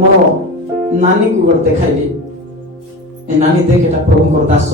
मोर नानी को गोटे देखाइली ए नानी देख एटा प्रभुଙ୍କର दास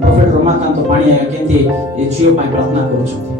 प्रॉफेट रमाकांत पाणिया केंती ए झियो पाई प्रार्थना करूछथि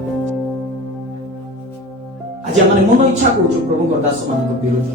आज हमने मन इच्छा कहूछु प्रभुଙ୍କର दास मानक विरुद्ध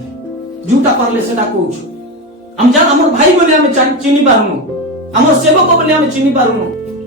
जोटा परले सेटा कहूछु हम जान हमर भाई बोले हम चिन्हि पारुनु हमर सेवक बोले हम चिन्हि पारुनु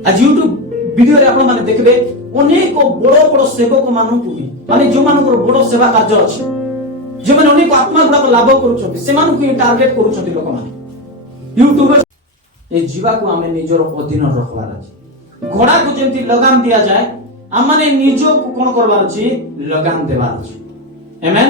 आज YouTube वीडियो रे आपण माने देखबे अनेक बड़ बड़ सेवक मानकु माने जो मानकर बड़ सेवा कार्य अछि जो माने अनेक आत्मा गुडा लाभ करूछथि से मानकु टार्गेट करूछथि लोक माने YouTube ए जीवा को हमें निजर अधीन रखबार अछि घोड़ा को जेंति लगाम दिया जाए हम माने निजो को कोन करबार अछि लगाम देबार अछि आमेन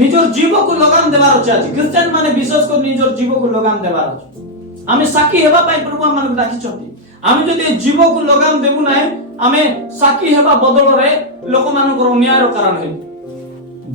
निजर जीव को लगाम देबार अछि आज क्रिश्चियन माने विशेष कर निजर जीव को लगाम देबार अछि हमें साखी हेबा पई प्रभु मानक राखि छथि हमें जदि जीव को लगाम देबु नै हमें साखी हेबा बदल रे लोक मानकर अन्याय कारण हे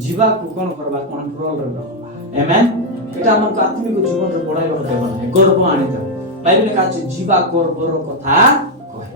जीवा को कोन करबा कंट्रोल रे रखबा आमेन एटा हमक आत्मिक जीवन रे बढाइबा देबा नै गर्व आनि दे बाइबल का अछि जीवा गर्वर कथा कहे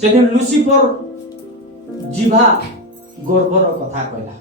सेदिन लुसिफर जीवा गर्वर कथा कहला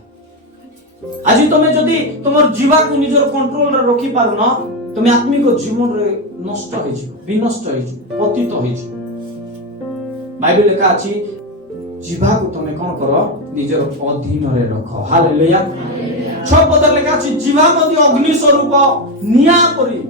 आज तुम जदि तुमर जीवा को निजर कंट्रोल रे रखि पारुन तुम आत्मिक जीवन रे नष्ट होई जिवो विनष्ट होई जिवो पतित होई जिवो बाइबल का अछि जीवा को तुम कोन करो निजर अधीन रे रखो हालेलुया 6 पद लेखा अछि जीवा मध्य अग्नि स्वरूप निया करी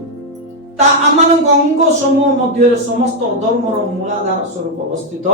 ता आमानक अंग समूह मध्य समस्त धर्मर मूलाधार स्वरूप अवस्थित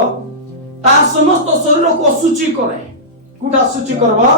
ता समस्त शरीर को अशुचि करे कुटा अशुचि करबा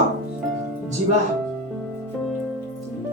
जीवा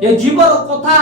ए जीवर कथा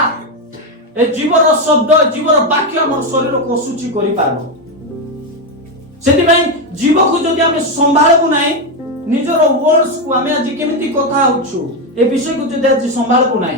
ए जीवर शब्द जीवर वाक्य हमर शरीर को अशुचि करि पारबो सेति भाई जीव को जदि हमें संभाळबो नाही निजर वर्ड्स को हमें आज केमिति कथा होछु ए विषय को जदि आज संभाळबो नाही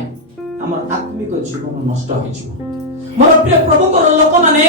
हमर आत्मिक जीवन नष्ट होई जिवो मोर प्रिय प्रभु को लोक माने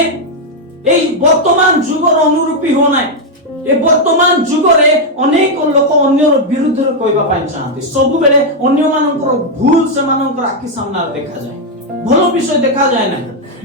ए वर्तमान जुगर अनुरूपी हो नाही ए वर्तमान जुगरे अनेक लोक अन्य विरुद्ध रे कहबा पाइ चाहते सब बेले अन्य मानकर भूल से मानकर आखि सामने देखा जाए भलो विषय देखा जाए ना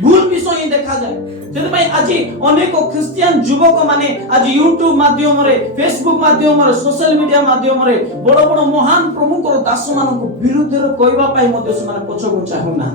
भूल विषय ही देखा जाए जेते भाई आज अनेक क्रिश्चियन युवक माने आज YouTube माध्यम रे Facebook माध्यम रे सोशल मीडिया माध्यम रे बड़ बड़ महान प्रभु को दास मानक विरुद्ध रे कहबा पाइ मध्य से माने पछको चाहू ना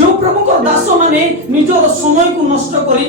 जो प्रभु को दास माने निजर समय को नष्ट करी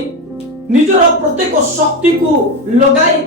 निजर प्रत्येक शक्ति को लगाई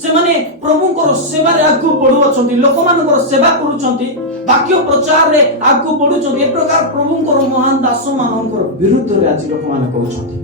से माने प्रभु को सेवा रे आगु बढ़ु छथि लोक मानकर सेवा करू छथि वाक्य प्रचार रे आगु बढ़ु छथि ए प्रकार प्रभु को महान दास मानकर विरुद्ध रे आज लोक मान कहू छथि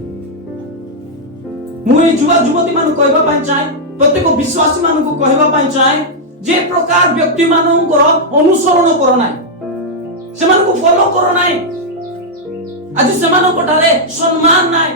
मुई युवा युवती मान कहबा पई चाहे प्रत्येक विश्वासी मान को कहबा पई चाहे जे प्रकार व्यक्ति मानकर अनुसरण कर नाही से मान को फॉलो कर नाही आज से मान को ठारे सम्मान नाही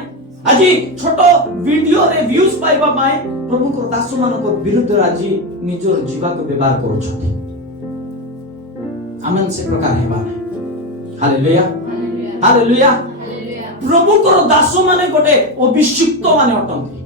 आज छोटो वीडियो रे व्यूज पाइबा पाए प्रभु को दास मानक विरुद्ध आज निजर जीवा को व्यवहार करू छथि आमेन से प्रकार हेबा नै हालेलुया हालेलुया प्रभु को दास माने गोटे अभिषिक्त माने अटंती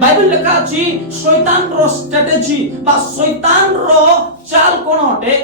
बाइबल लेखा अछि शैतान रो स्ट्रेटजी बा शैतान रो चाल कोन अटे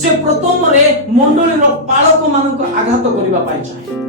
से प्रथम रे मंडली रो पालक मानक आघात करिबा पाइ चाहे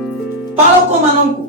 पालक मानक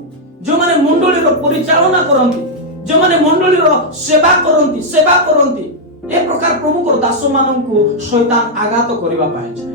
जो माने मंडली रो परिचालना करंती जो माने मंडली रो सेवा करंती ए प्रकार प्रभु को दास माननकु शैतान आघात करिबा पाए छै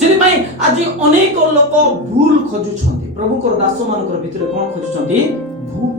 सेति पई आज अनेक लोक भूल खोजु छथि प्रभु को दास मानकर भितर कोन खोजु छथि भूल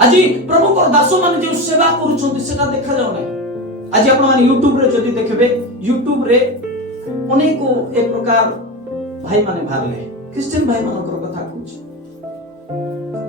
आज प्रभु को दास मान जे सेवा करू छथि सेटा देखा जाउ नै आज आपण माने YouTube रे जदि देखबे YouTube रे अनेक ए प्रकार भाई माने भारले क्रिश्चियन भाई मानकर कथा कहूछ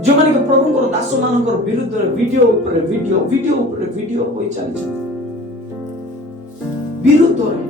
जो माने प्रभु को दास मानकर विरुद्ध वीडियो ऊपर वीडियो होई चली छ विरुद्ध रे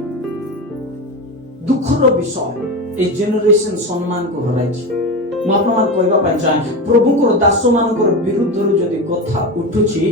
दुखर विषय ए जनरेशन सम्मान को हराई छी मु आपन मान कहबा पय चाहे प्रभु को दास मानकर विरुद्ध रे जदी कथा उठुछि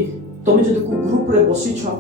तमे जदी को ग्रुप रे बसी छ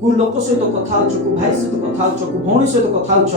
को लोक सहित कथा होछ को भाई सहित कथा होछ को भौणी सहित कथा होछ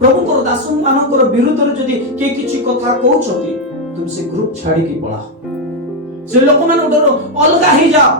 प्रभु को दास मानकर विरुद्ध रे जदी के किछि कथा कहउछथि तुम से ग्रुप छाड़ी की पळा से लोक मान उडर अलगा ही जाओ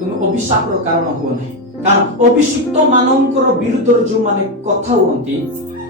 तुम अभिशाप रो कारण हो नै कारण अभिषिक्त मानकर विरुद्ध रे जो माने कथा होंती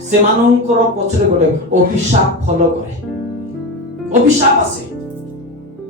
से मानकर पछरे गोटे अभिशाप फॉलो करे अभिशाप आसे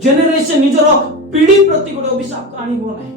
जेनेरेशन निजर पीढ़ी प्रति गोटे अभिशाप आनी हो नै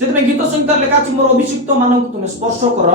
सेतमे गीत संगीत लेखा अछि मोर अभिषिक्त मानक तुमे स्पर्श कर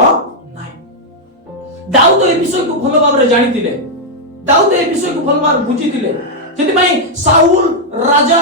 दाऊद ए विषय को भल भाव जानी दाऊद ए विषय को भल भाव बुझी साउल राजा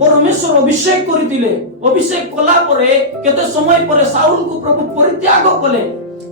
परमेश्वर अभिषेक करथिले अभिषेक कला परे केते समय परे साउल को प्रभु परित्याग कले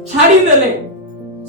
छाड़ी देले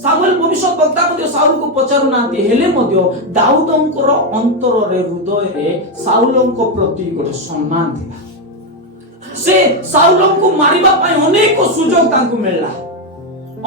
सामुएल भविष्य वक्ता मध्य साउल को पचारु नांती हेले मध्य दाऊदंकर अंतर रे हृदय रे साउलंक प्रति गोटे सम्मान थिला से साउलंक मारिबा पई अनेक सुजोग तांको मिलला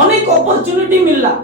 अनेक अपॉर्चुनिटी मिलला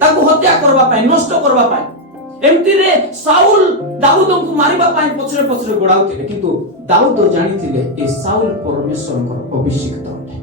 ताको हत्या करबा पई नष्ट करबा पई एमती रे साउल दाऊदंक मारिबा पई पछरे पछरे गोडाउथिले किंतु दाऊद जानिथिले ए साउल परमेश्वरकर अभिषिक्त अटे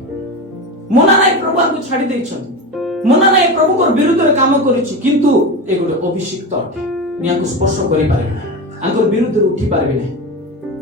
मना नै प्रभु को छाडी दैछथि मना नै प्रभु को विरुद्ध रे काम करिछि किंतु ए गोटे अभिषिक्त अटे नियाको स्पर्श करि पारे नै आंकर विरुद्ध रे उठी पारे नै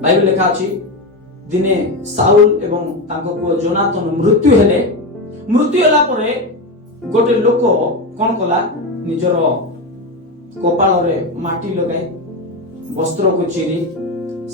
बाइबल लेखा अछि दिने साउल एवं तांको को जोनाथन मृत्यु हेला परे गोटे लोक कोन कला निजर कपाल रे माटी लगाई वस्त्र को चिरी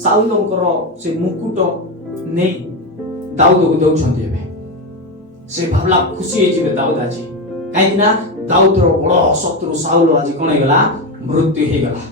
साउलंकर से मुकुट नै दाऊद को दउछन्ती एबे से भावला खुशी हे जिवे दाऊद आजी काहे ना दाऊद रो बड़ शत्रु साउल आजी कोन हेगला मृत्यु हे गला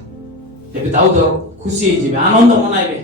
एबे दाऊद खुशी हे जिवे आनंद मनाइबे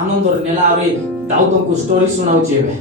आनंद रे नेला रे दाऊद को स्टोरी सुनाउची एबे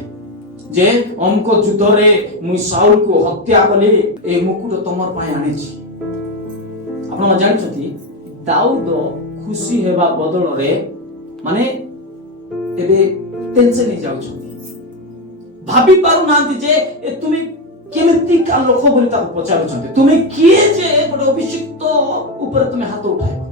जे अमको युद्ध रे मुई साउल को हत्या कले ए मुकुट तमर पाए आनिछि आपण जानछथि दाऊद खुशी हेबा बदल रे माने एबे टेंशन ही जाउछथि भाबी पारु नांती जे ए तुमी केमिति का लोक बोली ता पचारुछथि तुमी किए जे गोटे अभिषिक्त ऊपर तुमे हाथ उठाइबो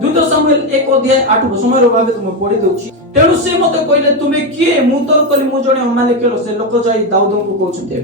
द्वितीय सामुएल 1 अध्याय 8 समय रो भाबे तुम पढि दउछि तेणु से मते कहले तुमे किए मु तर कली मु जणे अमालेकेलो से लोक जाई दाऊद को कहउछथि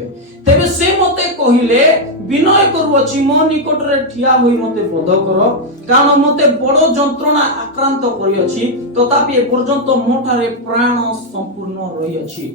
तेबे से मते कहिले विनय करूअछि मो निकट रे ठिया होई मते बोध कर कारण मते बड़ जंत्रणा आक्रांत करिअछि तथापि ए पर्यंत मोठारे प्राण संपूर्ण रहि अछि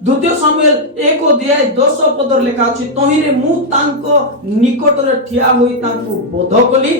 द्वितीय सामुएल 1 अध्याय 10 पदर लेखा अछि तहिरे मु तांको निकट रे ठिया होई तांको बोध कली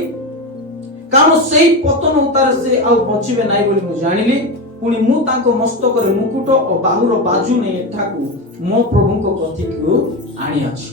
कारण सेई पतन उतार से आ बचिबे नाही बोली मु जानिली पुनी मु तांको मस्तक रे मुकुट और बाहुर बाजू ने एठाकू मो प्रभु को कथि को आनी अछि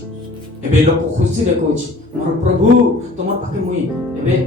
एबे लोक खुशी रे कहछि मोर प्रभु तमर पाके मुई एबे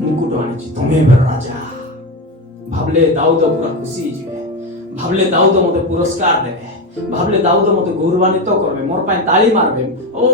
मुकुट आनी छि तमे एबे राजा भाबले दाऊद पूरा खुशी जिवे भाबले दाऊद मते पुरस्कार देबे भाबले दाऊद मते गौरवान्वित करबे मोर पाए ताली मारबे ओ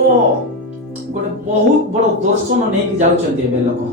गोटे बहुत बड़ दर्शन नै कि जाउछन्ती एबे लोक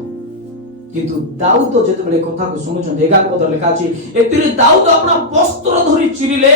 किंतु दाऊद जेतेबेले कथा को सुनुछन 11 पद लेखा अछि एतिरे दाऊद अपना वस्त्र धरि चिरिले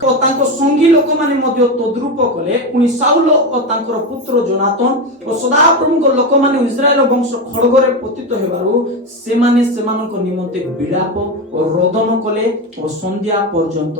तो तांको संगी लोक माने मध्य तद्रूप कले उनी साउल और तांकर पुत्र जोनाथन और सदा प्रमुख लोक माने इस्राएल वंश खड़गरे पतित हेबारु से माने सेमानक निमंते विलाप और रोदन कले और संध्या पर्यंत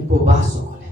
उपवास कले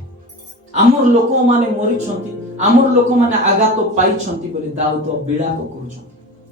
हमर लोक माने मरि छंती हमर लोक माने आघात पाई छंती बोले दाऊद विलाप करूछन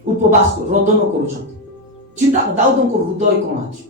उपवास रोदन करूछन चिंता दाऊदको हृदय कोन अछि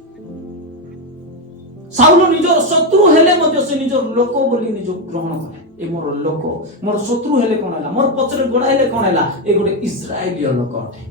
साउल निजर शत्रु हेले मध्य से निजर लोक बोली निज ग्रहण करे ए मोर लोक मोर शत्रु हेले कोन हला मोर पछरे गोडाइले कोन हला ए गोटे इस्राएलीय लोक अटे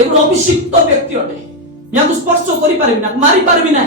ए गोटे अभिषिक्त व्यक्ति अटे याको स्पर्श करि पारिबि ना मारि पारिबि ना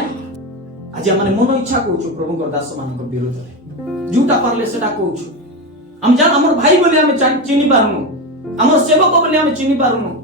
आज माने मन इच्छा कहउछु प्रभु दास मानक विरोध रे जुटा परले सेटा कहउछु हम जान हमर भाई बोली हम चिनि पारुनु हमर सेवक बोली हम चिनि पारुनु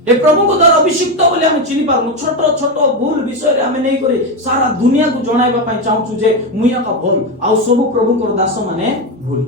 ए प्रभु को द्वारा अभिषिक्त बोले हम चिनि पारनु छोट छोट भूल विषय रे हमें नहीं करे सारा दुनिया को जणाइबा पई चाहूछु जे मुया का भूल आ सब प्रभु को दास माने भूल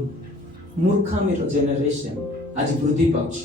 मूर्खामीर जेनरेशन आज वृद्धि पाउछि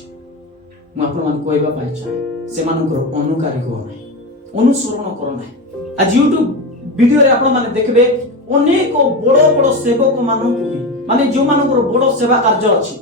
म आपन मान कहबा पई चाहे से मानकर अनुकारी को नै अनुसरण करो नै आज YouTube वीडियो रे आपन माने देखबे अनेक बड़ बड़ सेवक मानन माने जो मानकर बड़ सेवा कार्य अछि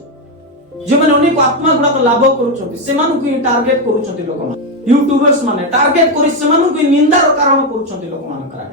जो माने अनेक आत्मा गुडा लाभ करूछंती सेमानु को टार्गेट करूछंती लोक माने यूट्यूबर्स माने टार्गेट करी सेमानु को निंदार कारण करूछंती लोक मान करा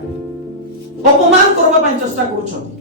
अपमान करबा पई चेष्टा करूछंती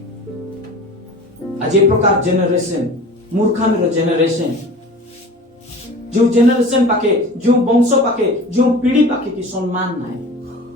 आज ए प्रकार जेनरेशन मूर्खामीर जेनरेशन जो जेनरेशन पाके जो वंश पाके जो पीढ़ी पाके की सम्मान नाही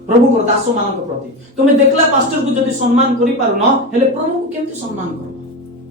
प्रभु को दास मानक प्रति तुमे देखला पास्टर को जदी सम्मान करि पारु न हेले प्रभु को केमति सम्मान कर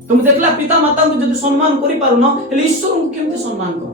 तुम देखला पिता माता को जदि सम्मान करि पारु न हेले ईश्वर को केमति सम्मान करो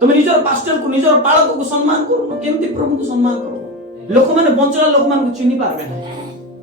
तुम निजर पास्टर को निजर पालक को सम्मान करू न केमति प्रभु को सम्मान करो लोक माने बंचला लोक मान को चिनि पारबे ना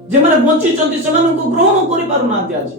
जे माने बंची चंती सेमान को ग्रहण करि पारु ना आज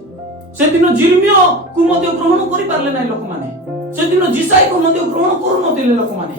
ସେଦିନ ଜିର୍ମିୟକୁ ମଧ୍ୟ ଗ୍ରହଣ କରିପାରିଲେ ନାହିଁ ଲୋକମାନେ। ସେଦିନ ଜିସାଇକୁ ମଧ୍ୟ ଗ୍ରହଣ କରୁନଥିଲେ ଲୋକମାନେ।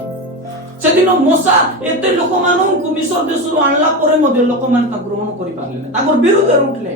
ସେଦିନ ମୂଷା ଏତେ ଲୋକମାନଙ୍କୁ ମିଶର ଦେଶରୁ ଆଣିଲା ପରେ ମଧ୍ୟ ଲୋକମାନେ ତାକୁ ଗ୍ରହଣ କରିପାରିଲେ ନାହିଁ, ତାଙ୍କର ବିରୁଦ୍ଧରେ ଉଠିଲେ।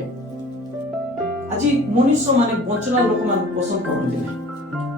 ଆଜି ମଣିଷ ମାନେ ବଞ୍ଚଲା ଲୋକମାନଙ୍କୁ ପସନ୍ଦ କରନ୍ତି ନାହିଁ,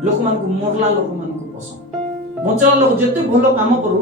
ଲୋକମାନଙ୍କୁ ମରଲା ଲୋକମାନଙ୍କୁ ପସନ୍ଦ। ବଞ୍ଚଲା ଲୋକ ଯେତେ ଭଲ କାମ କରୁ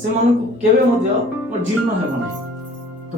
ସେମାନଙ୍କୁ କେବେ ମଧ୍ୟ ଜୀର୍ଣ୍ଣ ହେବ ନାହିଁ।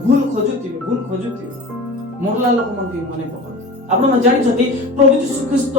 ଭୁଲ ଖୋଜୁଥିବେ ମରଲା ଲୋକମାନଙ୍କୁ ମନେ ପକାନ୍ତି। ଆପଣ ଜାଣିଛନ୍ତି ପ୍ରଭୁ ଯୀଶୁ ଖ୍ରୀଷ୍ଟ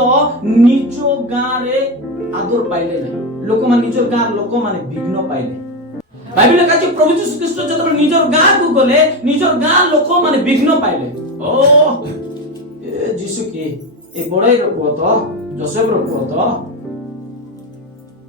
ନିଜ ଗାଁରେ ଆଦର ପାଇଲେ ନାହିଁ, ଲୋକମାନେ ନିଜ ଗାଁ ଲୋକମାନେ ବିଘ୍ନ ପାଇଲେ। ବାଇବେଲ ଲେଖାଛି ପ୍ରଭୁ ଯୀଶୁ ଖ୍ରୀଷ୍ଟ ଯେତେବେଳେ ନିଜ ଗାଁକୁ ଗଲେ ନିଜ ଗାଁ ଲୋକମାନେ ବିଘ୍ନ ପାଇଲେ। ଓ ଏ ଯୀଶୁ କିଏ? ଏ ବଡ଼ାଇର ପୁଅ ତ, ଯୋସେଫର ପୁଅ ତ।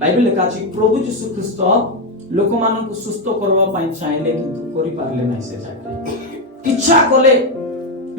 ବାଇବେଲ ଲେଖାଛି ପ୍ରଭୁ ଯୀଶୁ ଖ୍ରୀଷ୍ଟ ଲୋକମାନଙ୍କୁ ସୁସ୍ଥ କରିବା ପାଇଁ ଚାହିଁଲେ କିନ୍ତୁ କରିପାରିଲେ ନାହିଁ। ସେ ଜାଗାରେ ଇଚ୍ଛା କଲେ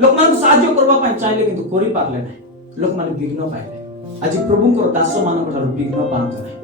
ଲୋକମାନଙ୍କୁ ସାହାଯ୍ୟ କରିବା ପାଇଁ ଚାହିଁଲେ କିନ୍ତୁ କରିପାରିଲେ ନାହିଁ, ଲୋକମାନେ ବିଘ୍ନ ପାଇଲେ। ଆଜି ପ୍ରଭୁଙ୍କର ଦାସ ମାନଙ୍କ ଠାରୁ ବିଘ୍ନ ପାଆନ୍ତୁ ନାହିଁ।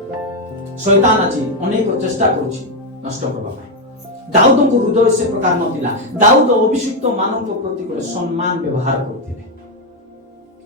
ଶୈତାନ ଆଜି ଅନେକ ଚେଷ୍ଟା କରୁଛି ନଷ୍ଟ କରିବା ପାଇଁ। ଦାଉଦଙ୍କ ହୃଦୟ ସେ ପ୍ରକାର ନଥିଲା। ଦାଉଦ ଅଭିଷିକ୍ତ ମାନଙ୍କ ପ୍ରତି ଗୋଟେ ସମ୍ମାନ ବ୍ୟବହାର କରୁଥିଲେ।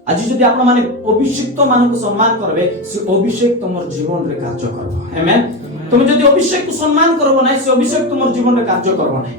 ଆଜି ଯଦି ଆପଣ ମାନେ ଅଭିଷିକ୍ତ ମାନଙ୍କୁ ସମ୍ମାନ କରିବେ, ସେ ଅଭିଷେକ ତୁମର ଜୀବନରେ କାର୍ଯ୍ୟ କରିବ। ଆମେନ୍। তুমি যদি অভিষেককে সম্মান করব না, সে অভিষেক তোমার জীবনে কার্য করব না।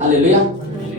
হালেলুয়া।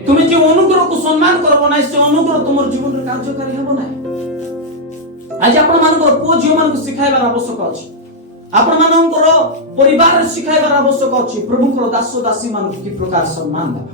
তুমি যে অনুগ্রহকে সম্মান করব না, সে অনুগ্রহ তোমার জীবনে কার্যকারী হবে না। আজ আপন মানকৰ পুଅ ঝিଅ ମାନଙ୍କୁ ଶିଖାଇବାର ଆବଶ୍ୟକ ଅଛି। ଆପଣ ମାନଙ୍କର ପରିବାରରେ ଶିଖାଇବାର ଆବଶ୍ୟକ ଅଛି। ପ୍ରଭୁଙ୍କର ଦାସ ଦାସୀ ମାନଙ୍କୁ କି ପ୍ରକାର ସମ୍ମାନ ଦେବା।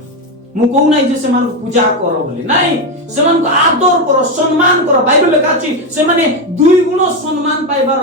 ମୁଁ କହୁ ନାହିଁ ଯେ ସେମାନଙ୍କୁ ପୂଜା କର ବୋଲି, ନାଇଁ, ସେମାନଙ୍କୁ ଆଦର କର, ସମ୍ମାନ କର। ବାଇବେଲ ଲେଖା ଅଛି ସେମାନେ ଦୁଇ ଗୁଣ ସମ୍ମାନ ପାଇବାର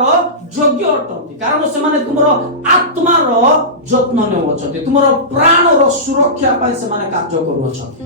ଯୋଗ୍ୟ ଅଟନ୍ତି, କାରଣ ସେମାନେ ତୁମର ଆତ୍ମାର ଯତ୍ନ ନେଉଛନ୍ତି, ତୁମର ପ୍ରାଣର ସୁରକ୍ଷା ପାଇଁ ସେମାନେ କାର୍ଯ୍ୟ କରୁଅଛନ୍ତି।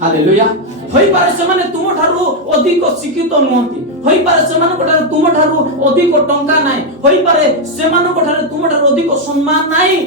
ହାଲେଲୁୟା। ହୋଇପାରେ ସେମାନେ ତୁମଠାରୁ ଅଧିକ ଶିକ୍ଷିତ ନୁହନ୍ତି, ହୋଇପାରେ ସେମାନଙ୍କ ଠାରୁ ତୁମଠାରୁ ଅଧିକ ଟଙ୍କା ନାହିଁ, ହୋଇପାରେ ସେମାନଙ୍କ ଠାରୁ ତୁମଠାରୁ ଅଧିକ ସମ୍ମାନ ନାହିଁ।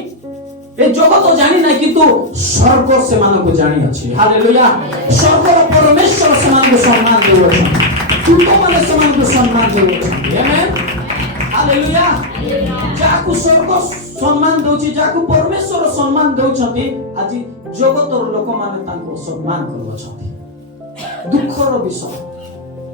ଏ ଜଗତ ଜାଣି ନାହିଁ, କିନ୍ତୁ ସ୍ୱର୍ଗ ସେମାନଙ୍କୁ ଜାଣିଅଛି। ହାଲେଲୁୟା। ସ୍ୱର୍ଗର ପରମେଶ୍ୱର ସେମାନଙ୍କୁ ସମ୍ମାନ ଦେଉଅଛନ୍ତି, ଦୂତମାନେ ସେମାନଙ୍କୁ ସମ୍ମାନ ଦେଉଅଛନ୍ତି। ଆମେନ୍। ହାଲେଲୁୟା। ଯାହାକୁ ସ୍ୱର୍ଗ ସମ୍ମାନ ଦେଉଛି, ଯାହାକୁ ପରମେଶ୍ୱର ସମ୍ମାନ ଦେଉଛନ୍ତି, ଆଜି ଜଗତର ଲୋକମାନେ ତାଙ୍କୁ ସମ୍ମାନ କରୁଅଛନ୍ତି। ଦୁଃଖର ବିଷୟ,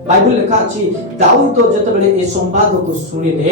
ବାଇବେଲ ଲେଖା ଅଛି ଦାଉଦ ଯେତେବେଳେ ଏ ସମ୍ବାଦକୁ ଶୁଣିଲେ,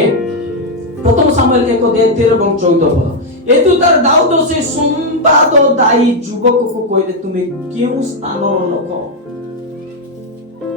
ପ୍ରଥମ ସାମୁଏଲ 1:13 ଏବଂ 14 ପଦ, ଏତୁ ତାର ଦାଉଦ ସେ ସମ୍ବାଦ ଦାୟୀ ଯୁବକକୁ କହିଲେ, ତୁମେ କେଉଁ ସ୍ଥାନର ଲୋକ?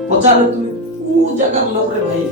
ପଚାରେ, ତୁମେ କୋଉ ଜାଗାର ଲୋକରେ ଭାଇ?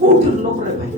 କୋଉଠି ଲୋକରେ ଭାଇ?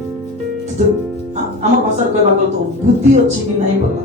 ଆମ ଭାଷାରେ କହିବା ଗଲେ ତ ବୁଦ୍ଧି ଅଛି କି ନାହିଁ ବୋଲା।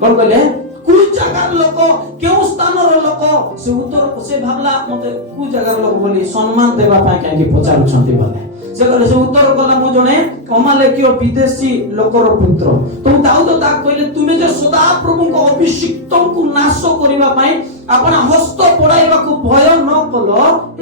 କଣ କହିଲେ? କୋଉ ଜାଗାର ଲୋକ, କେଉଁ ସ୍ଥାନର ଲୋକ? ସେ ଉତ୍ତର, ସେ ଭାବଲା ମତେ କୋଉ ଜାଗାର ଲୋକ ବୋଲି ସମ୍ମାନ ଦେବା ପାଇଁ କାହିଁକି ପଚାରୁଛନ୍ତି ବୋଲେ। ସେ କହିଲେ, ସେ ଉତ୍ତର କଲା, ମୁଁ ଜଣେ ଅମାଲେକୀୟ ବିଦେଶୀ ଲୋକର ପୁତ୍ର। ତ ଦାଉଦ ତାକୁ କହିଲେ, ତୁମେ ଯେ ସଦା ପ୍ରଭୁଙ୍କ ଅଭିଷିକ୍ତଙ୍କୁ ନାଶ କରିବା ପାଇଁ ଆପଣ ହସ୍ତ ପଡାଇବାକୁ ଭୟ ନ କଲ,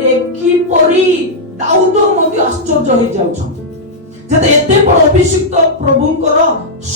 ଏ କିପରି? ଦାଉଦ ମଧ୍ୟ ଆଶ୍ଚର୍ଯ୍ୟ ହେଇଯାଉଛନ୍ତି। ଯେତେ ଏତେ ବଡ଼ ଅଭିଷିକ୍ତ ପ୍ରଭୁଙ୍କର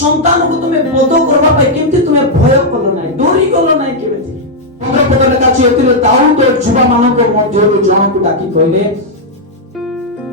ସନ୍ତାନକୁ ତୁମେ ବଧ କରିବା ପାଇଁ କେମିତି ତୁମେ ଭୟ କଲ ନାହିଁ, ଡରି ଗଲ ନାହିଁ କେମିତି? 15 ପଦ ଲେଖା ଅଛି, ଏଥିରେ ଦାଉଦ ଯୁବାମାନଙ୍କ ମଧ୍ୟରୁ ଜଣକୁ ଡାକି କହିଲେ,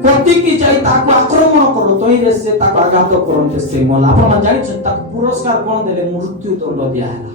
କତିକି ଯାଇ ତାକୁ ଆକ୍ରମଣ କର, ତହିଁରେ ସେ ତାକୁ ଆଘାତ କରନ୍ତେ ସେ ମଲା। ଆପଣ ଜାଣିଛନ୍ତି ତାକୁ ପୁରସ୍କାର କଣ ଦେଲେ? ମୃତ୍ୟୁ ଦଣ୍ଡ ଦିଆହେଲା।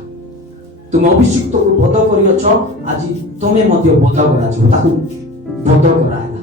ତୁମେ ଅଭିଷିକ୍ତକୁ ବଧ କରିଅଛ, ଆଜି ତୁମେ ମଧ୍ୟ ବଧ କରାଯିବ। ତାକୁ ବଧ କରାହେଲା।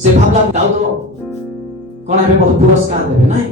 ସେ ଭାବଲା ଦାଉଦ କଣ ଏବେ ମତେ ପୁରସ୍କାର ଦେବେ? ନାହିଁ,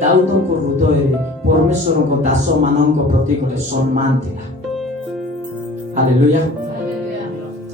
ଦାଉଦଙ୍କ ହୃଦୟରେ ପରମେଶ୍ୱରଙ୍କ ଦାସ ମାନଙ୍କ ପ୍ରତି ଗୋଟେ ସମ୍ମାନ ଥିଲା। ହାଲେଲୁୟା।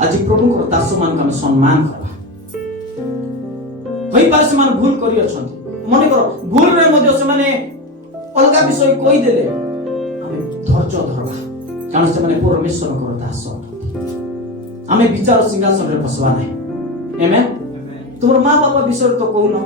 ଆଜି ପ୍ରଭୁଙ୍କର ଦାସ ମାନଙ୍କୁ ଆମେ ସମ୍ମାନ କରିବା। ହୋଇପାରେ ସେମାନେ ଭୁଲ କରିଅଛନ୍ତି, ମନେକର ଭୁଲରେ ମଧ୍ୟ ସେମାନେ ଅଲଗା ବିଷୟ କହିଦେଲେ, ଆମେ ଧୈର୍ଯ୍ୟ ଧରବା, କାରଣ ସେମାନେ ପରମେଶ୍ୱରଙ୍କର ଦାସ ଅଟନ୍ତି। ଆମେ ବିଚାର ସିଂହାସନରେ ବସିବା ନାହିଁ। ଆମେନ୍। ତୁମର ମା ବାପା ବିଷୟରେ ତ କହୁନ,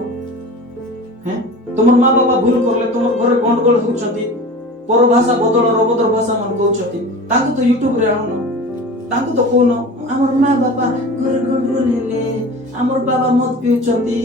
ତୁମର ମା ବାପା ଭୁଲ କରିଲେ ତୁମର ଘରେ ଗଣ୍ଡଗୋଳ ହଉଛନ୍ତି, ପରଭାଷା ବଦଳରେ ଅଭଦ୍ର ଭାଷା ମାନ କହୁଛନ୍ତି, ତାଙ୍କୁ ତ ୟୁଟ୍ୟୁବ ରେ ଆଣୁନ, ତାଙ୍କୁ ତ କହୁନ ଆମର ମା ବାପା ଘରେ ଗଣ୍ଡଗୋଳ ହେଲେ, ଆମର ବାବା ମଦ ପିଉଛନ୍ତି,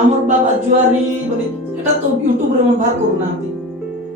ଆମର ବାବା ଜୁଆରୀ ବୋଲି, ଏଟା ତ ୟୁଟ୍ୟୁବ ରେ ବାହାର କରୁନାହାନ୍ତି।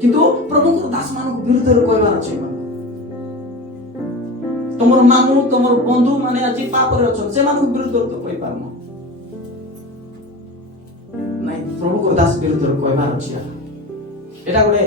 କିନ୍ତୁ ପ୍ରଭୁଙ୍କର ଦାସ ମାନଙ୍କୁ ବିରୁଦ୍ଧରେ କହିବାର ଅଛି। ତମର ମାମୁଁ, ତମର ବନ୍ଧୁ ମାନେ ଆଜି ପାପରେ ଅଛନ୍ତି, ସେମାନଙ୍କ ବିରୁଦ୍ଧରେ ତ କହିପାରୁନ। ନାଇଁ, ପ୍ରଭୁଙ୍କର ଦାସ ବିରୁଦ୍ଧରେ କହିବାର ଅଛି। ଏଟା ଗୋଟେ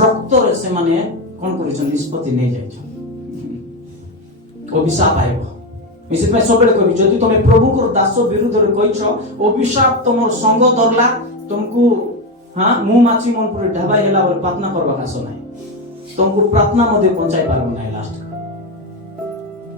ରକ୍ତରେ ସେମାନେ କଣ କରିଛନ୍ତି? ନିଷ୍ପତ୍ତି ନେଇ ଯାଇଛନ୍ତି। अभिशाप आइबो मिसित में सबले कहबी जदि तुम प्रभु को दास विरुद्ध रे कहिछ अभिशाप तुम संग धरला तुमको हां मुंह माछी मन पर ढाबाई होला बोले प्रार्थना करबा कासो नाही तुमको प्रार्थना मध्ये पहुंचाई पारबो नाही लास्ट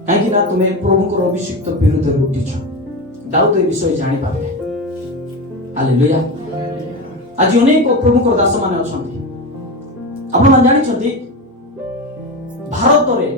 काहे ना तुम प्रभु को अभिषिक्त विरुद्ध रे उठिछ दाऊद ए विषय जानि पाबे हालेलुया आज अनेक प्रभु को दास माने अछंती आपण मान जानि छथि भारत रे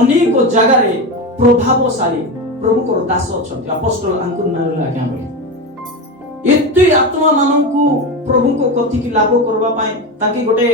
अनेक जगह रे प्रभावशाली प्रभु को दास अछंती अपोस्टल अंकुर नारला आज्ञा बोले एते आत्मा माननकु प्रभु को कथि की लाभ करबा पाए ताकि गोटे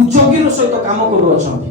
उद्योगीर सहित काम करू अछंती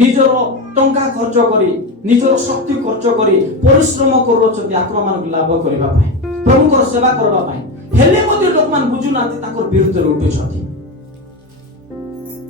निजर टंका खर्च करी निजर शक्ति खर्च करी परिश्रम करू अछंती आत्मा मानक लाभ करबा पाए प्रभु को सेवा करबा पाए हेले मध्ये लोक मान बुझु नाथि ताकर विरुद्ध उठु छथि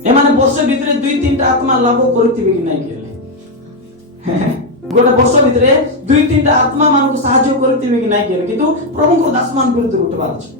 एमाने वर्ष भितरे 2-3 टा आत्मा लाभ करथिबे कि नै केले गोटे वर्ष भितरे 2-3 टा आत्मा मानक सहाय्य करथिबे कि नै केले किंतु प्रभु को दास मान विरुद्ध उठबार अछि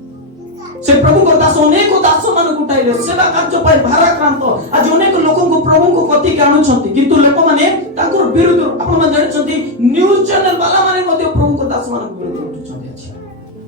से प्रभु को दास अनेक दास मानक उठाइले सेवा कार्य पाई भाराक्रांत आज अनेक लोकन को प्रभु को कथि काणु छथि किंतु लोक माने ताकर विरुद्ध आपण मान जानि छथि न्यूज चैनल वाला माने मध्ये प्रभु को दास मानक विरुद्ध उठु छथि अछि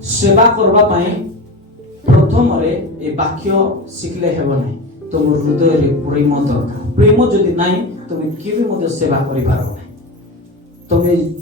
सेवा करबा पाई प्रथम रे ए वाक्य शिखले हेबो नै तुम हृदय रे प्रेम दरकार प्रेम जदि नाही तुम केबे मध्ये सेवा करि पारो नै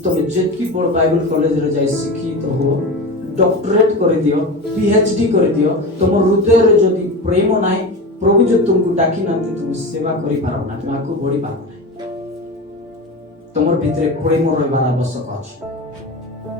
तुम जेतकी बड़ बाइबल कॉलेज रे जाई शिक्षित हो डॉक्टरेट कर दियो पीएचडी कर दियो तुम हृदय रे जदि प्रेम नाही प्रभु जो तुमको डाकी नाते तुम सेवा करि पारो ना तुम आको बढ़ी पारो ना तुमर भितरे प्रेम रहबार आवश्यक अछि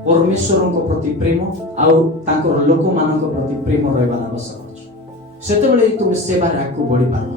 परमेश्वर को प्रति प्रेम आउ तांकर लोक मानक प्रति प्रेम रहबार आवश्यक अछि सेते बेले तुम सेवा रे आको बढ़ी पारो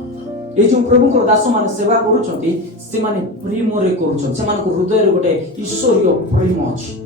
ए जो प्रभु को दास माने सेवा करूछथि से माने प्रेम रे करूछथि से मानक हृदय रे गोटे ईश्वरीय प्रेम अछि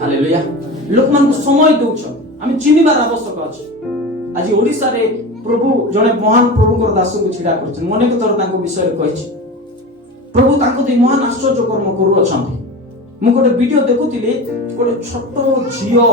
हालेलुया लोक मान को समय दउछ हम चिनिबार आवश्यक अछि आज ओडिसा रे प्रभु जने महान प्रभु को दास को छिडा करछन मने को तर ताको विषय रे कहिछि प्रभु ताको दे महान आश्चर्य कर्म करू अछंती मु गोटे वीडियो देखुतिली गोटे छोटो झियो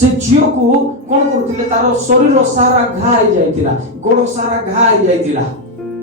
से झियो को कोन करथिले तार शरीर सारा घा हो जाइतिला गोड़ सारा घा हो जाइतिला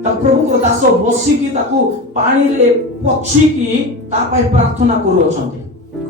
ता प्रभु को दास बसी की ताको पानी रे पक्षी की ता पाई प्रार्थना करू अछंती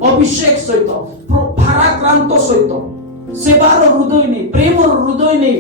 अभिषेक सहित भाराक्रांत सहित सेवार हृदय नहीं प्रेम हृदय नहीं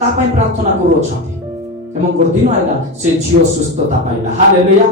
ता पाई प्रार्थना करू अछंती एवं गोटे दिन आइला से झियो सुस्थता पाइला हालेलुया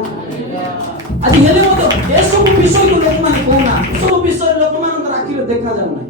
आज हेले मत ए सब विषय को लोक माने कोना सब विषय लोक मान राखिले देखा जाउ नै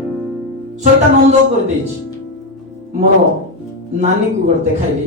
शैतान अंध कर देछि मोर नानी को गोटे देखाइले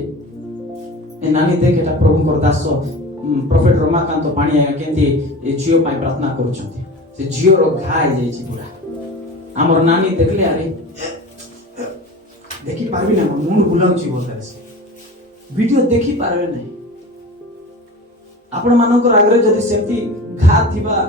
ए नानी देख एटा प्रभु को दास प्रोफेट रमाकांत पाणी आया केंती ए झियो पाई प्रार्थना करूछथि से झियो रो घाय जाइछि पूरा हमर नानी देखले अरे देखि पारबी ना मुंड बुलाउछि बोलतारे से वीडियो देखि पारबे नै आपण मानकर आगरे जदि सेती घा थिबा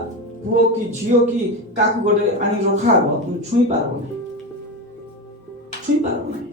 पुओ की झियो की काकु गोटे आनी रखाबो तुम छुई पारबो नै छुई पारबो नै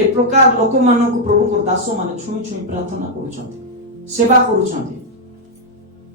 ए प्रकार लोक मानक प्रभु को दास माने छुई छुई प्रार्थना करूछथि सेवा करूछथि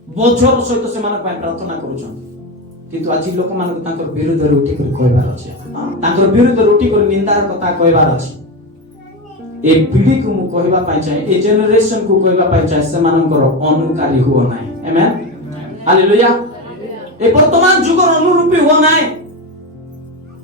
बोझर सहित से मानक पाए प्रार्थना करूछथि किंतु आज लोक मानक तांकर विरुद्ध रे उठी कर कहबार अछि तांकर विरुद्ध रे उठी कर निंदार कथा कहबार अछि ए पीढ़ी को मु कहबा पाई चाहे ए जनरेशन को कहबा पाई चाहे से मानकर अनुकारी हो नाही आमेन हालेलुया ए वर्तमान जुगर अनुरूपी हो नाही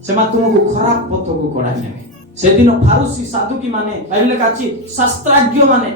से मा तुमको खराब पथ को कढाई नेबे से दिन फारूसी साधुकी माने बाइबल काची शास्त्रज्ञ माने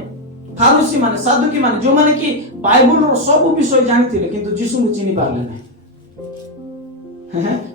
फारूसी माने साधुकी माने जो माने कि बाइबल रो सब विषय जानिथिले किंतु यीशु को चिनि पारले नाही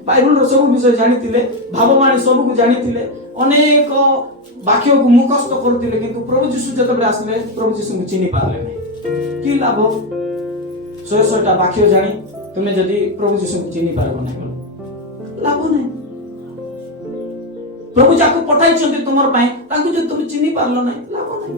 बाइबल रो सब विषय जानिथिले भाववाणी सब को जानिथिले अनेक वाक्य को मुखस्त करथिले किंतु प्रभु यीशु जतबे आसले प्रभु यीशु को चिनि पारले नाही की लाभ 100 टा वाक्य जानी तुमे जदी प्रभु यीशु को चिनि पारबो नाही लाभ नाही प्रभु जाको पठाई छथि तुमर पाए ताकू जे तुम चिनि पारलो नाही लाभ नाही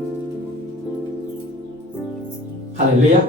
हालेलुया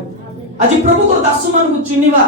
आज प्रभु को दास मान को चिनिबा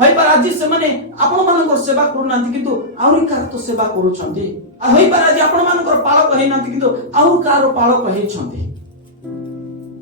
होई पर आज से माने आपण मान को सेवा करू नांती किंतु आउरी कार तो सेवा करू छथि आ होई पर आज आपण मान को पालक हेई नांती किंतु आउर कार पालक हेई छथि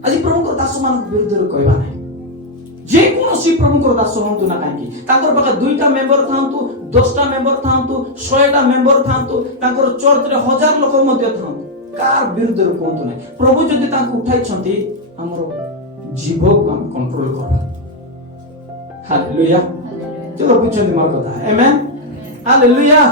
आज प्रभु को दास मान को विरुद्ध रे कहबा नाही जे कोनोसी प्रभु को दास होंतु ना काहेकि ताकर पाखे 2टा मेंबर थांतु 10टा मेंबर थांतु 100टा मेंबर थांतु ताकर चर्च रे 1000 लोक मध्ये थांतु कार विरुद्ध रे कोंतु नाही प्रभु जदी तांको उठाई छथि हमरो जीभ को हम कंट्रोल करबा। हालेलुया। चलो बुझछन मोर कथा। आमेन। हालेलुया।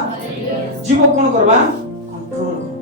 जीभ कोन करबा कंट्रोल करबा।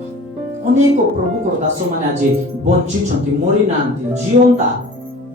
अनेक प्रभु को दास माने आज बंची छथि, मरि नांती, जीवंता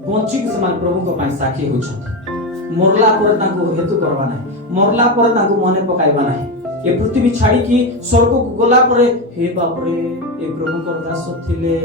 बंची के समान प्रभु को पाई साखी हो छथि। मरला पर ताको हेतु करबा नाही, मरला पर ताको मने पकाइबा नाही। ए पृथ्वी छाड़ी की स्वर्ग को गला पर हे बाप रे ए प्रभु को दास थिले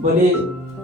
बोले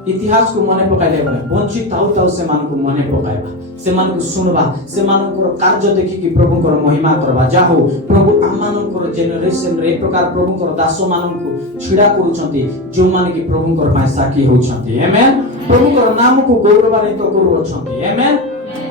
इतिहास को मने पकाइले बने बंची ताउ ताउ से मान को मने पकाइबा, से मान को सुनबा, से मान को कार्य देखि कि प्रभु को महिमा करबा। जाहो प्रभु आमान को जेनरेशन रे प्रकार प्रभु को दास मान को छिड़ा करूछंती जो मान की प्रभु को पाई साखी होछंती। आमेन। प्रभु को नाम को गौरवान्वित करू अछंती। आमेन।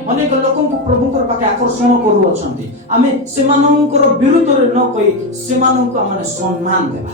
अनेक लोकन को प्रभु को पाके आकर्षण करू अछंती। आमे सेमानंकर विरुद्ध रे न कहि सेमानन को माने सम्मान देबा,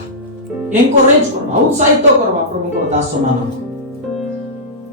एनकरेज करबा, उत्साहित करबा प्रभु को दास मानन।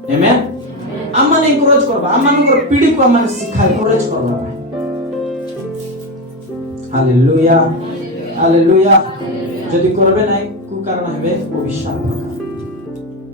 आमेन। आमान एनकरेज करबा, आमानकर पीढ़ी को आमान सिखा एनकरेज करबा। हालेलुया। हालेलुया। जदि करबे नाही कु कारण हेबे अभिशाप प्रकार।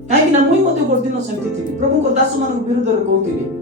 काहे कि ना मुई मते गोर दिन सेमति थिबी प्रभु को दास मान विरुद्ध रे कहउतिबी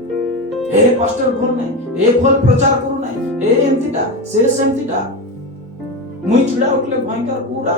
ए पास्टर भल नै, ए भल प्रचार करू नै, ए एमतिटा से सेमतिटा। मुई छुडा उठले भयंकर पूरा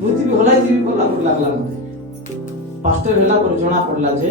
पृथ्वी हलाई दिबी बोला लागला मते। पास्टर होला पर जणा पड़ला जे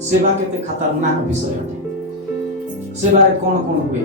सेवा केते खतरनाक विषय अटे। सेवा रे कोन कोन हुए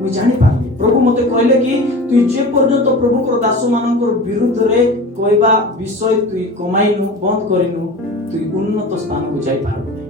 मुई जानि पारबी। प्रभु मते कहले कि तू जे पर्यंत प्रभु को दास मानकर विरुद्ध रे कहबा विषय तू कमाइनु बंद करिनु तू उन्नत स्थान को जाई पारबो नै।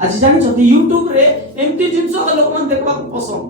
आज जानि छथि YouTube रे एमती जिंस लोक मन देखबा को पसंद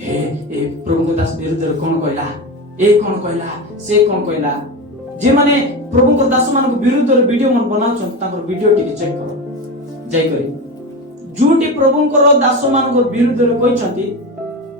ए प्रभु को दास विरुद्ध रे कोन कहला, ए कोन कहला, से कोन कहला। जे माने प्रभु को दास मान को विरुद्ध रे वीडियो मन बनाउछन ताकर वीडियो टिके चेक करो जाई करी। जोटी प्रभु को दास मान को विरुद्ध रे कहि छथि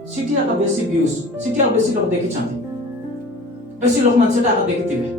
सिटिया का बेसी व्यूज, सिटिया बेसी लोक देखि छथि, बेसी लोक मन सेटा देखिथिबे।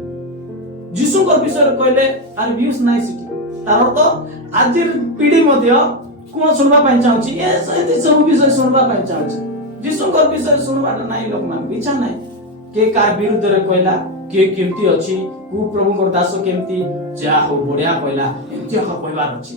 जीसु को विषय कहले आर व्यूज नाइ सिटी तार तो आज पीढ़ी मध्य कोन सुनबा पाइ चाहछि ए सब विषय सुनबा पाइ चाहछि। जीसु को विषय सुनबा नाइ लोक मान इच्छा नाइ के का विरुद्ध रे कहला के केमती अछि कु प्रभु को दास केमती जा हो बढ़िया कहला एमती का कहबार अछि।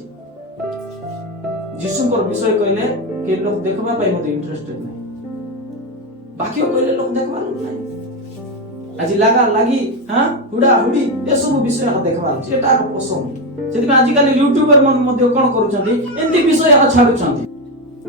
जीसु को विषय कहले के लोक देखबा पाइ मते इंटरेस्टेड नै, बाकी कहले लोक देखबा नै। आज लगा लगी हां हुडा हुडी ए सब विषय का देखबा सेटा को पसंद। जदि आज काल यूट्यूबर मन मते कोन करू छथि एंती विषय का छाडू छथि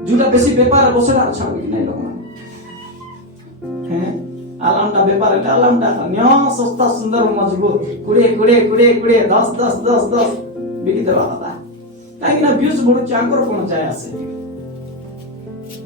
जुटा बेसी व्यापार बसेला छाडू कि नै लोक हैं। आलामटा व्यापार आलामटा न्या सस्ता सुंदर मजबूत कुड़े कुड़े कुड़े कुड़े 10 10 10 10 बिकी देबा कथा काहे ना व्यूज बडु चाकर कोन चाहे आसे।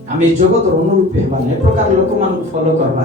आमे जगत रो अनुरूप हेबा नै प्रकार लोक मान को फॉलो करबा।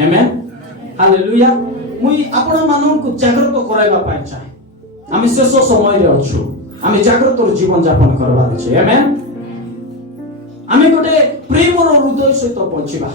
आमेन। हालेलुया। मुई आपण मानन को जागृत कराइबा पाइ चाहे। आमे शेष समय रे अछु, आमे जागृत जीवन यापन करबा छै। आमेन। आमे गोटे प्रेम रो हृदय सहित बंचिबा,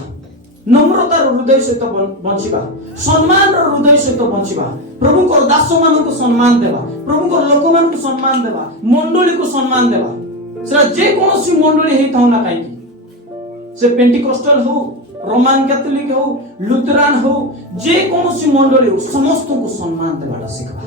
नम्रता रो हृदय सहित बंचिबा, सम्मान रो हृदय सहित बंचिबा, प्रभु को दास मान को सम्मान देबा, प्रभु को लोक मान को सम्मान देबा, मंडली को सम्मान देबा। सेरा जे कोनोसी मंडली हेइ थाउ ना काई से पेंटिकॉस्टल हो, रोमान कैथोलिक हो, लुथरान हो, जे कोनोसी मंडली हो समस्त को सम्मान देबाटा सिखबा।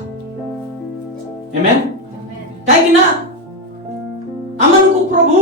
आमेन। काहे कि ना अमन को प्रभु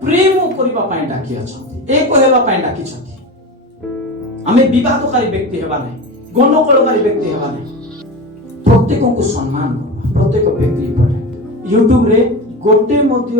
प्रेम करिबा पाइ डाकी अछथि, एक हेबा पाइ डाकी छथि। आमे विवादकारी व्यक्ति हेबा नै, गंडगोलकारी व्यक्ति हेबा नै, प्रत्येक को सम्मान प्रत्येक व्यक्ति पड़े। YouTube रे गोटे मध्य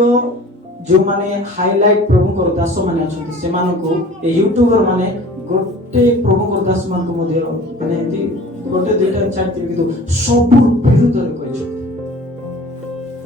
जो माने हाईलाइट प्रभु को दास माने अछथि से मान को ए यूट्यूबर माने गोटे प्रभु को दास मान को मध्य माने एति गोटे दुटा चारती किंतु सब विरुद्ध रे कहै छ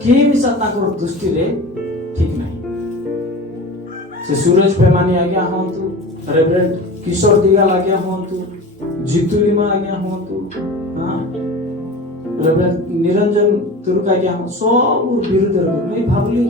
के मिसा ताकर दृष्टि रे ठीक नाही। से सूरज पैमानी आज्ञा होंतु, रेवरेंड किशोर दिगाल आज्ञा होंतु, जितुलिमा आज्ञा होंतु, हां रेवरेंड निरंजन तुरुक आज्ञा हो सब विरुद्ध रे नै भाबली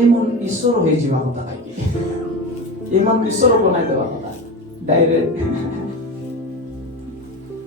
एमन ईश्वर होई जीवा होता काई एमन ईश्वर बनाइ देबा होता डायरेक्ट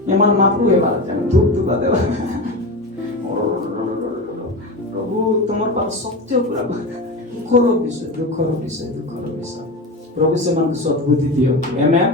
एमन मापू हे बात जाने धूप धुपा देबा। प्रभु तुमर पर सत्य पूरा दुखर विषय प्रभु से मन सद्बुद्धि दियो। आमेन।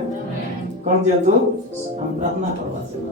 कौन दियंतु हम प्रार्थना करबा से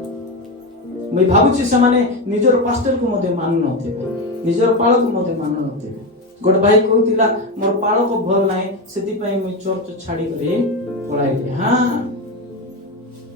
मैं भाबुची से माने निजर पास्टर को मते मानु नथे निजर पाळक को मते मानु नथे गोट भाई कहतिला मोर पाळक भल नाही सेति पई मैं चर्च छाडी करे पळाइले हां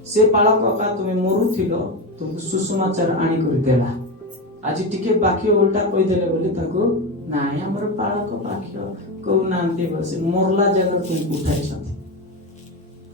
से पाळक का तुमे मरु थिलो तुमको सुसमाचार आनी करि देला आज टिके बाकी उल्टा कहि देले बोली ताको नाही हमर पाळक बाकी को नांती बसे मोरला जगह तुमको उठाई छथि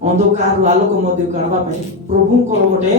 अंधकार आलोक मध्य करबा पई प्रभु को गोटे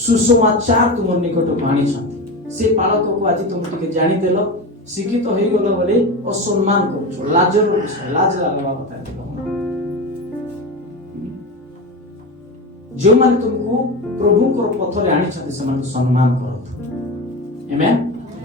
सुसमाचार तुमर निकट आनी छथि से पाळक को आज तुम टिके जानि देलो शिक्षित होई गलो बोली असम्मान करछो लाजर विषय लाज लागबा କଥା जो माने तुमको प्रभु को पथरे आनी छथि समान सम्मान करत आमेन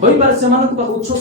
होई बार समान को उच्च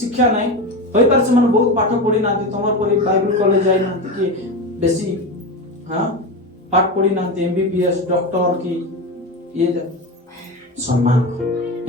शिक्षा नाही होई बार समान बहुत पाठ पढी नांती तमर परी बाइबल कॉलेज जाई नांती कि बेसी हां पाठ पढी नांती एमबीबीएस डॉक्टर की ये सम्मान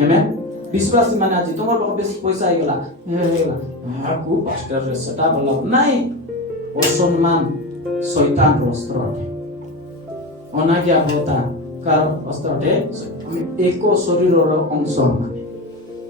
आमेन विश्वास माने आज तमर बेसी पैसा आइगला हाकू पास्टर रे सेटा बोला नाही असम्मान शैतान वस्त्र अनाज्ञा होता कार वस्त्र अटे एको शरीरर अंश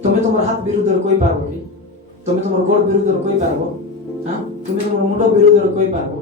তুমি তোমার হাত বিরুদ্ধে কই পারবো কি তুমি তোমার গোড় বিরুদ্ধে কই পারবো হ্যাঁ তুমি তোমার মুন্ড বিরুদ্ধে কই পারবো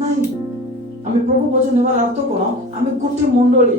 নাই আমি প্রভু বচন নেবার অর্থ কোন আমি গোটি মণ্ডলী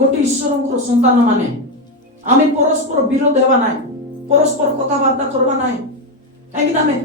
গোটি ঈশ্বরଙ୍କର সন্তান মানে আমি পরস্পর বিরোধ হেবা নাই পরস্পর কথাবার্তা করবা নাই কাইকি আমি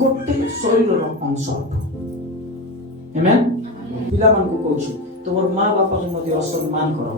গোটি শরীরର অংশ আমেন ପିଲାମାନଙ୍କୁ କହୁଛି তোমার মা বাপাକୁ ମଧ୍ୟ ଅସମ୍ମାନ କର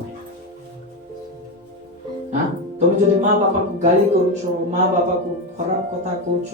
हां তুমি যদি মা বাপাକୁ গালি କରୁଛ মা ବାପାକୁ ଖରାପ କଥା କହୁଛ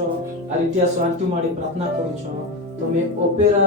আর ইতিহাস আଣ୍ଠୁ ମାଡି ପ୍ରାର୍ଥନା କରୁଛ তুমি অপেরা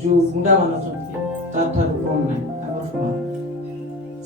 जो गुंडा ମାନଛନ୍ତି ତାଠାରୁ କମ ନାହିଁ ତାଙ୍କର ସମାନ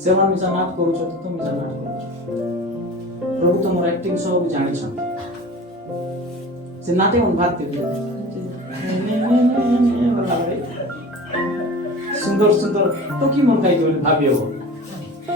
ସେମାନେ ମିଶା ନାଟ କରୁଛ ତ ମିଶା ନାଟ କରୁଛ ପ୍ରଭୁ ତମର ଆକ୍ଟିଂ ସବୁ ଜାଣିଛନ୍ତି ସେ ନାଟେ ମନ ଭାବତେ सुंदर सुंदर तो की मन काई बोले भाबियो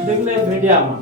देखले मीडिया में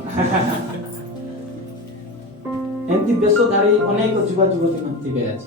एंती बेसोधारी अनेक जुवा जुवती नथिबे आज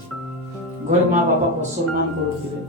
घर मां बापा को सम्मान करूथिबे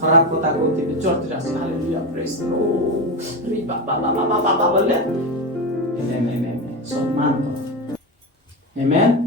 खराब कथा कहथिबे चर्च रासी हालेलुया प्रेज लो रे बाबा बाबा बाबा बोले नहीं सम्मान करो आमेन